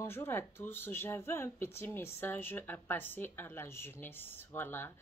Bonjour à tous, j'avais un petit message à passer à la jeunesse. Voilà,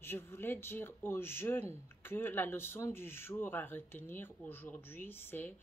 je voulais dire aux jeunes que la leçon du jour à retenir aujourd'hui, c'est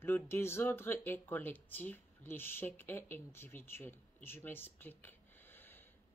le désordre est collectif, l'échec est individuel. Je m'explique.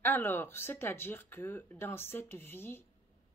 Alors, c'est-à-dire que dans cette vie,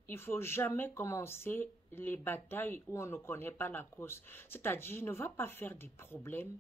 il ne faut jamais commencer les batailles où on ne connaît pas la cause. C'est-à-dire, ne va pas faire des problèmes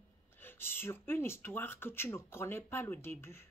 sur une histoire que tu ne connais pas le début.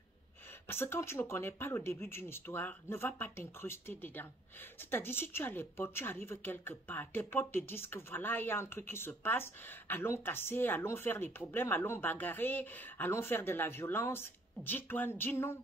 Parce que quand tu ne connais pas le début d'une histoire, ne va pas t'incruster dedans. C'est-à-dire, si tu as les potes, tu arrives quelque part, tes potes te disent que voilà, il y a un truc qui se passe, allons casser, allons faire des problèmes, allons bagarrer, allons faire de la violence. Dis-toi, dis non,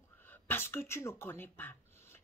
parce que tu ne connais pas.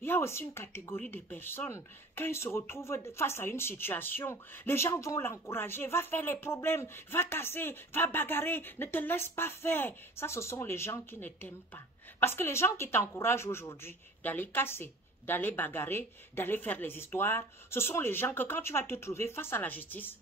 Il y a aussi une catégorie de personnes, quand ils se retrouvent face à une situation, les gens vont l'encourager, va faire les problèmes, va casser, va bagarrer, ne te laisse pas faire. Ça, ce sont les gens qui ne t'aiment pas. Parce que les gens qui t'encouragent aujourd'hui d'aller casser, d'aller bagarrer, d'aller faire les histoires, ce sont les gens que quand tu vas te trouver face à la justice,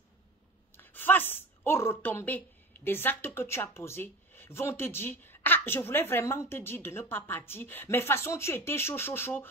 face aux retombées des actes que tu as posés, vont te dire, ah, je voulais vraiment te dire de ne pas partir, mais de toute façon, tu étais chaud,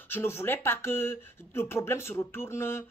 je ne voulais pas que le problème se retourne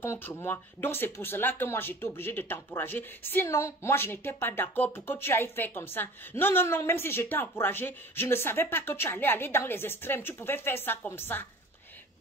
contre moi. Donc, c'est pour cela que moi, j'étais obligée de t'encourager. Sinon, moi, je n'étais pas d'accord pour que tu ailles faire comme ça. Non, non, non, même si j'étais encouragée, je ne savais pas que tu allais aller dans les extrêmes. Tu pouvais faire ça comme ça.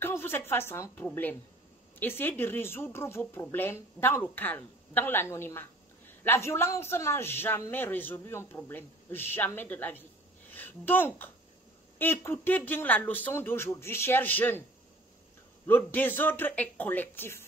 Quand vous êtes face à un problème, essayez de résoudre vos problèmes dans le calme, dans l'anonymat. La violence n'a jamais résolu un problème, jamais de la vie. Donc, écoutez bien la leçon d'aujourd'hui, chers jeunes. Le désordre est collectif,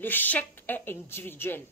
l'échec est individuel.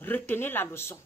Retenez la leçon.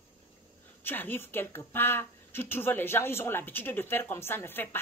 Tu arrives quelque part, tu trouves les gens, ils ont l'habitude de faire comme ça, ne fais pas.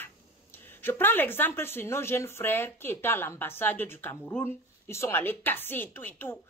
Je prends l'exemple sur nos jeunes frères qui étaient à l'ambassade du Cameroun. Ils sont allés casser et tout et tout.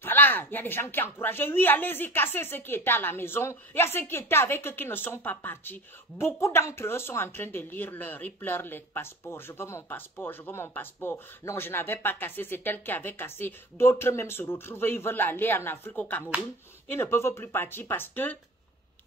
Voilà, il y a des gens qui encourageaient. Oui, allez-y, cassez ceux qui étaient à la maison. Il y a ceux qui étaient avec eux qui ne sont pas partis. Beaucoup d'entre eux sont en train de lire ils pleurent les passeports. Je veux mon passeport, je veux mon passeport. Non, je n'avais pas cassé, c'est elle qui avait cassé. D'autres même se retrouvent, ils veulent aller en Afrique, au Cameroun. Ils ne peuvent plus partir parce que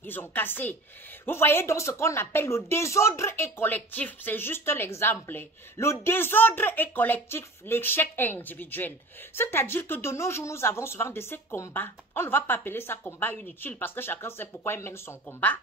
ils ont cassé. Vous voyez donc ce qu'on appelle le désordre est collectif. C'est juste l'exemple. Le désordre est collectif, l'échec est individuel. C'est-à-dire que de nos jours, nous avons souvent de ces combats. On ne va pas appeler ça combat inutile parce que chacun sait pourquoi il mène son combat.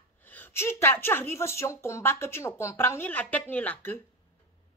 Tu arrives sur un combat que tu ne comprends ni la tête ni la queue.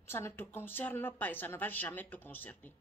Ça ne te concerne pas et ça ne va jamais te concerner.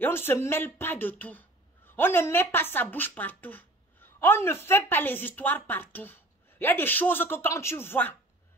Et on ne se mêle pas de tout. On ne met pas sa bouche partout. On ne fait pas les histoires partout. Il y a des choses que quand tu vois,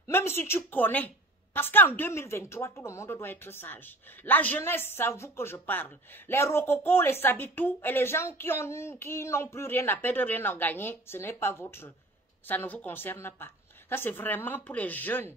même si tu connais, parce qu'en 2023, tout le monde doit être sage. La jeunesse, c'est à vous que je parle. Les rococos, les sabitou et les gens qui n'ont plus rien à perdre, rien à gagner, ce n'est pas votre. Ça ne vous concerne pas. Ça, c'est vraiment pour les jeunes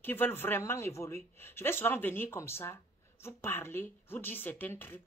qui veulent vraiment évoluer. Je vais souvent venir comme ça, vous parler, vous dire certains trucs.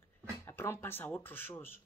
Après, on passe à autre chose.